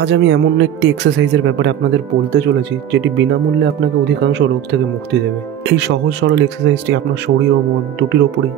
আজ আমি এমন একটি এক্সারসাইজের ব্যাপারে আপনাদের বলতে চলেছি যেটি বিনামূল্যে আপনাকে অধিকাংশ রোগ থেকে মুক্তি দেবে। এই সহজ সরল এক্সারসাইজটি আপনার শরীর ও মন দুটির ওপরেই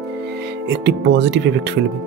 একটি পজিটিভ এফেক্ট ফেলবে।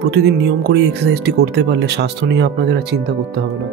প্রতিদিন নিয়ম করে এই এক্সারসাইজটি করতে পারলে স্বাস্থ্য নিয়ে আপনাদের আর চিন্তা করতে হবে না।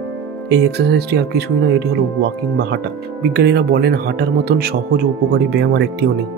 এই এক্সারসাইজটি আর কিছুই না, এটি হলো ওয়াকিং বা হাঁটা। বিজ্ঞানীরা বলেন হাঁটার মতন সহজ ও উপকারী ব্যায়াম আর একটিও নেই।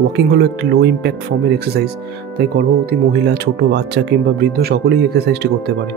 ওয়াকিং হলো একটি লো ইম্প্যাক্ট ফর্মের এক্সারসাইজ, তাই গর্ভবতী মহিলা, ছোট বাচ্চা কিংবা বৃদ্ধ সকলেই এক্সারসাইজটি করতে পারে।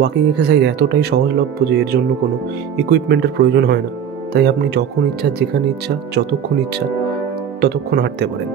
ওয়াকিং এক্সারসাইজ এতটাই সহজলভ্য যে এর জন্য কোনো ইকুইপমেন্টের প্রয়োজন হয় না, তাই আপনি যখন ইচ্ছা, যেখানে ইচ্ছা, যতক্ষণ ইচ্ছা ততক্ষণ হাঁটতে পারেন।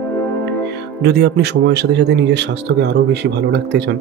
যদি আপনি সময়ের সাথে সাথে নিজের স্বাস্থ্যকে আরও বেশি ভালো রাখতে চান,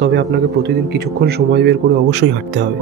তবে আপনাকে প্রতিদিন কিছুক্ষণ সময় বের করে অবশ্যই হাঁটতে হবে।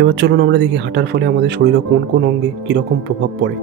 এবার চলুন আমরা দেখি হাঁটার ফলে আমাদের শরীরে কোন কোন অঙ্গে কীরকম প্রভাব পড়ে।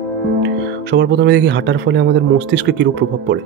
সবার প্রথমে দেখি হাঁটার ফলে আমাদের মস্তিষ্কে কীরূপ প্রভাব পড়ে।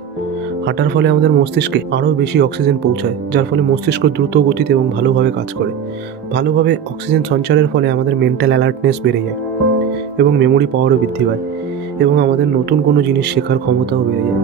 হাঁটার ফলে আমাদের মস্তিষ্কে আরও বেশি অক্সিজেন পৌঁছায়, যার ফলে মস্তিষ্ক দ্রুত গতিতে এবং ভালোভাবে কাজ করে। ভালোভাবে অক্সিজেন সঞ্চারের ফলে আমাদের মেন্টাল অ্যালার্টনেস বেড়ে যায় এবং মেমোরি পাওয়ারও বৃদ্ধি পায়, এবং আমাদের নতুন কোনো জিনিস শেখার ক্ষমতাও বেড়ে যায়।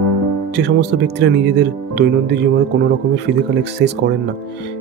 যে সমস্ত ব্যক্তিরা নিজেদের দৈনন্দিন জীবনে কোনো রকমের ফিজিক্যাল এক্সারসাইজ করেন না,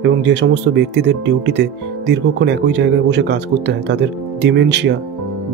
এবং যে সমস্ত ব্যক্তিদের ডিউটিতে দীর্ঘক্ষণ একই জায়গায় বসে কাজ করতে হয়, তাদের ডিমেনশিয়া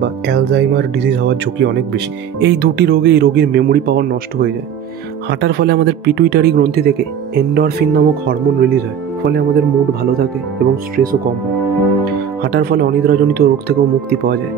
বা অ্যালজাইমার ডিজিজ হওয়ার ঝুঁকি অনেক বেশি। এই দুটি রোগে এই রোগীর মেমোরি পাওয়ার নষ্ট হয়ে যায়। হাঁটার ফলে আমাদের পিটুইটারি গ্রন্থি থেকে এন্ডরফিন নামক হরমোন রিলিজ হয়, ফলে আমাদের মুড ভালো থাকে এবং স্ট্রেসও কম হয়। হাঁটার ফলে অনিদ্রাজনিত রোগ থেকেও মুক্তি পাওয়া যায়।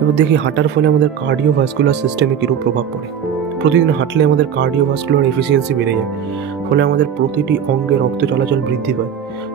এবার দেখি হাঁটার ফলে আমাদের কার্ডিওভাস্কুলার সিস্টেমে কীরূপ প্রভাব পড়ে। প্রতিদিন হাঁটলে আমাদের কার্ডিওভাস্কুলার এফিসিয়েন্সি বেড়ে যায়, ফলে আমাদের প্রতিটি অঙ্গে রক্ত চলাচল বৃদ্ধি পায়,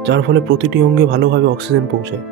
যার ফলে প্রতিটি অঙ্গে ভালোভাবে অক্সিজেন পৌঁছায়।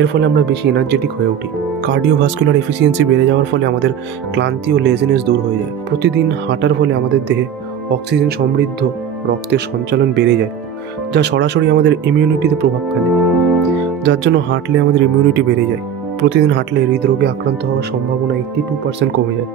এর ফলে আমরা বেশি এনার্জেটিক হয়ে উঠি। কার্ডিওভাস্কুলার এফিসিয়েন্সি বেড়ে যাওয়ার ফলে আমাদের ক্লান্তি ও লেজিনেস দূর হয়ে যায়। প্রতিদিন হাঁটার ফলে আমাদের দেহে অক্সিজেন সমৃদ্ধ রক্তের সঞ্চালন বেড়ে যায়, যা সরাসরি আমাদের ইমিউনিটিতে প্রভাব ফেলে, যার জন্য হাঁটলে আমাদের ইমিউনিটি বেড়ে যায়। প্রতিদিন হাঁটলে হৃদরোগে আক্রান্ত হওয়ার সম্ভাবনা 82% কমে যায়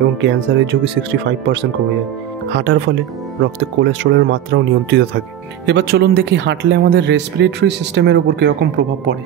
এবং ক্যান্সারের ঝুঁকি 65% কমে যায়। হাঁটার ফলে রক্তে কোলেস্টেরলের মাত্রাও নিয়ন্ত্রিত থাকে। এবার চলুন দেখি হাঁটলে আমাদের রেসপিরেটরি সিস্টেমের উপর কীরকম প্রভাব পড়ে।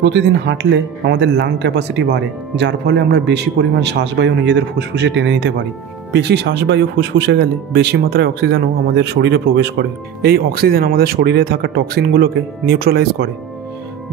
প্রতিদিন হাঁটলে আমাদের লাং ক্যাপাসিটি বাড়ে, যার ফলে আমরা বেশি পরিমাণ শ্বাসবায়ু নিজেদের ফুসফুসে টেনে নিতে পারি। বেশি শ্বাসবায়ু ফুসফুসে গেলে বেশি মাত্রায় অক্সিজেনও আমাদের শরীরে প্রবেশ করে। এই অক্সিজেন আমাদের শরীরে থাকা টক্সিনগুলোকে নিউট্রালাইজ করে,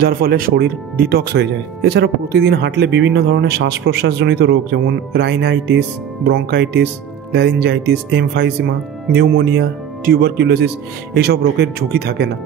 যার ফলে শরীর ডিটক্স হয়ে যায়। এছাড়া প্রতিদিন হাঁটলে বিভিন্ন ধরনের শ্বাস প্রশ্বাসজনিত রোগ, যেমন rhinitis, bronchitis, laryngitis, emphysema, pneumonia, tuberculosis এইসব রোগের ঝুঁকি থাকে না।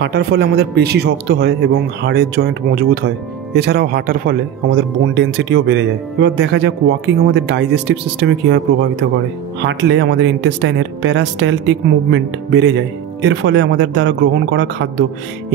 হাঁটার ফলে আমাদের পেশি শক্ত হয় এবং হাড়ের জয়েন্ট মজবুত হয়। এছাড়াও হাঁটার ফলে আমাদের বোন ডেন্সিটিও বেড়ে যায়। এবার দেখা যাক ওয়াকিং আমাদের ডাইজেস্টিভ সিস্টেমে কীভাবে প্রভাবিত করে। হাঁটলে আমাদের ইন্টেস্টাইনের প্যারাস্টালটিক মুভমেন্ট বেড়ে যায়। এর ফলে আমাদের দ্বারা গ্রহণ করা খাদ্য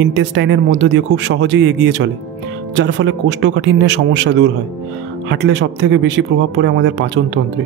ইন্টেস্টাইনের মধ্য দিয়ে খুব সহজেই এগিয়ে চলে, যার ফলে কোষ্ঠকাঠিন্যের সমস্যা দূর হয়। হাঁটলে সবথেকে বেশি প্রভাব পড়ে আমাদের পাচনতন্ত্রে,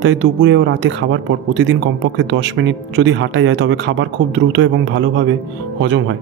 তাই দুপুরে ও রাতে খাবার পর প্রতিদিন কমপক্ষে 10 মিনিট যদি হাঁটা যায়, তবে খাবার খুব দ্রুত এবং ভালোভাবে হজম হয়।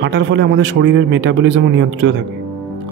হাঁটার ফলে আমাদের শরীরের মেটাবলিজমও নিয়ন্ত্রিত থাকে,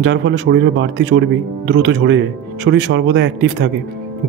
যার ফলে শরীরের বাড়তি চর্বি দ্রুত ঝরে যায়। শরীর সর্বদা অ্যাক্টিভ থাকে,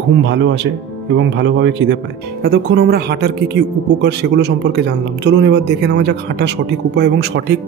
ঘুম ভালো আসে এবং ভালোভাবে খিদে পায়। এতক্ষণ আমরা হাঁটার কী কী উপকার সেগুলো সম্পর্কে জানলাম। চলুন এবার দেখে নেওয়া যাক হাঁটার সঠিক উপায় এবং সঠিক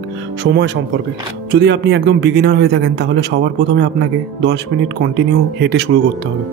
সময় সম্পর্কে। যদি আপনি একদম বিগিনার হয়ে থাকেন, তাহলে সবার প্রথমে আপনাকে 10 মিনিট কন্টিনিউ হেঁটে শুরু করতে হবে।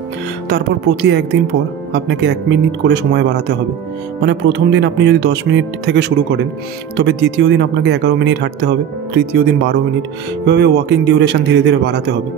তারপর প্রতি একদিন পর আপনাকে 1 মিনিট করে সময় বাড়াতে হবে। মানে প্রথম দিন আপনি যদি 10 মিনিট থেকে শুরু করেন, তবে দ্বিতীয় দিন আপনাকে 11 মিনিট হাঁটতে হবে, তৃতীয় দিন 12 মিনিট, এভাবে ওয়াকিং ডিউরেশন ধীরে ধীরে বাড়াতে হবে।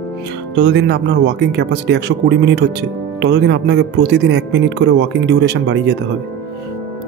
যতদিন না আপনার ওয়াকিং ক্যাপাসিটি 120 মিনিট হচ্ছে, ততদিন আপনাকে প্রতিদিন 1 মিনিট করে ওয়াকিং ডিউরেশন বাড়িয়ে যেতে হবে।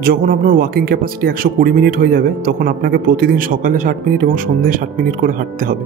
যখন আপনার ওয়াকিং ক্যাপাসিটি 120 মিনিট হয়ে যাবে, তখন আপনাকে প্রতিদিন সকালে 60 মিনিট এবং সন্ধ্যায় 60 মিনিট করে হাঁটতে হবে।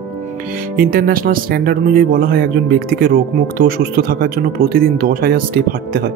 ইন্টারন্যাশনাল স্ট্যান্ডার্ড অনুযায়ী বলা হয় একজন ব্যক্তিকে রোগমুক্ত ও সুস্থ থাকার জন্য প্রতিদিন 10,000 স্টেপ হাঁটতে হয়।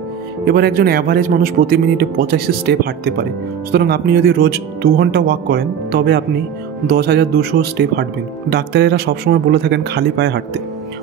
এবার একজন অ্যাভারেজ মানুষ প্রতি মিনিটে 85 স্টেপ হাঁটতে পারে। সুতরাং আপনি যদি রোজ 2 ঘন্টা ওয়াক করেন, তবে আপনি 10,200 স্টেপ হাঁটবেন। ডাক্তারেরা সবসময় বলে থাকেন খালি পায়ে হাঁটতে।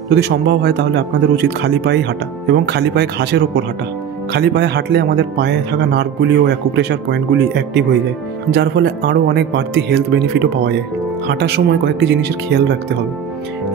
যদি সম্ভব হয় তাহলে আপনাদের উচিত খালি পায়েই হাঁটা এবং খালি পায়ে ঘাসের ওপর হাঁটা। খালি পায়ে হাঁটলে আমাদের পায়ে থাকা নার্ভগুলি ও অ্যাকুপ্রেশার পয়েন্টগুলি অ্যাক্টিভ হয়ে যায়, যার ফলে আরও অনেক বাড়তি হেলথ বেনিফিটও পাওয়া যায়। হাঁটার সময় কয়েকটি জিনিসের খেয়াল রাখতে হবে।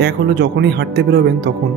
এক হলো, যখনই হাঁটতে বেরোবেন তখন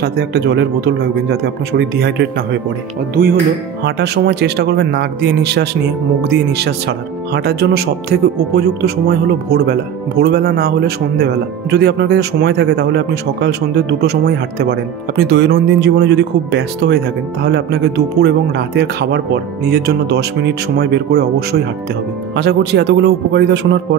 সাথে একটা জলের বোতল রাখবেন, যাতে আপনার শরীর ডিহাইড্রেট না হয়ে পড়ে। আর 2 হলো, হাঁটার সময় চেষ্টা করবেন নাক দিয়ে নিঃশ্বাস নিয়ে মুখ দিয়ে নিঃশ্বাস ছাড়ার। হাঁটার জন্য সবথেকে উপযুক্ত সময় হলো ভোরবেলা, ভোরবেলা না হলে সন্ধেবেলা। যদি আপনার কাছে সময় থাকে তাহলে আপনি সকাল সন্ধ্যে দুটো সময় হাঁটতে পারেন। আপনি দৈনন্দিন জীবনে যদি খুব ব্যস্ত হয়ে থাকেন তাহলে আপনাকে দুপুর এবং রাতের খাবার পর নিজের জন্য 10 মিনিট সময় বের করে অবশ্যই হাঁটতে হবে। আশা করছি এতগুলো উপকারিতা শোনার পর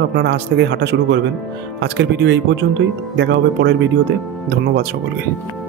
আপনারা আজ থেকে হাঁটা শুরু করবেন। আজকের ভিডিও এই পর্যন্তই, দেখা হবে পরের ভিডিওতে। ধন্যবাদ সকলকে।